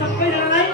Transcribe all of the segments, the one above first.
सबैजनालाई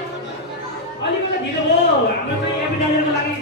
अलिकति ढिलो भयो हाम्रो चाहिँ एपी डालेको लागि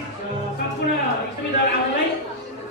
सम्पूर्ण इष्टमी दल आउनलाई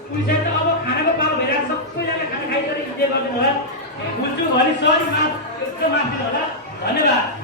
पुलिसले त अब खानाको पालो भइरहेको सबैजना खाना खाइसकेर इन्जोय गरिदिनु होला भुल्छु भने सरी माफ एकदम माफ दिनु होला धन्यवाद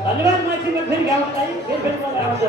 धन्यवाद मान्छेमा फेरि गाउँलाई फेरि मलाई आउँछ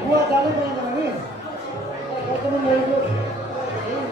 बुवा जानै पाइँदैन नि कतिमा ल्याएको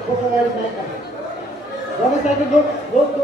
फोटो गाडी चाहिन्छ रमेश दाइको लोक लोक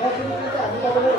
हामी तपाईँलाई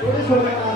छोडी छोड्न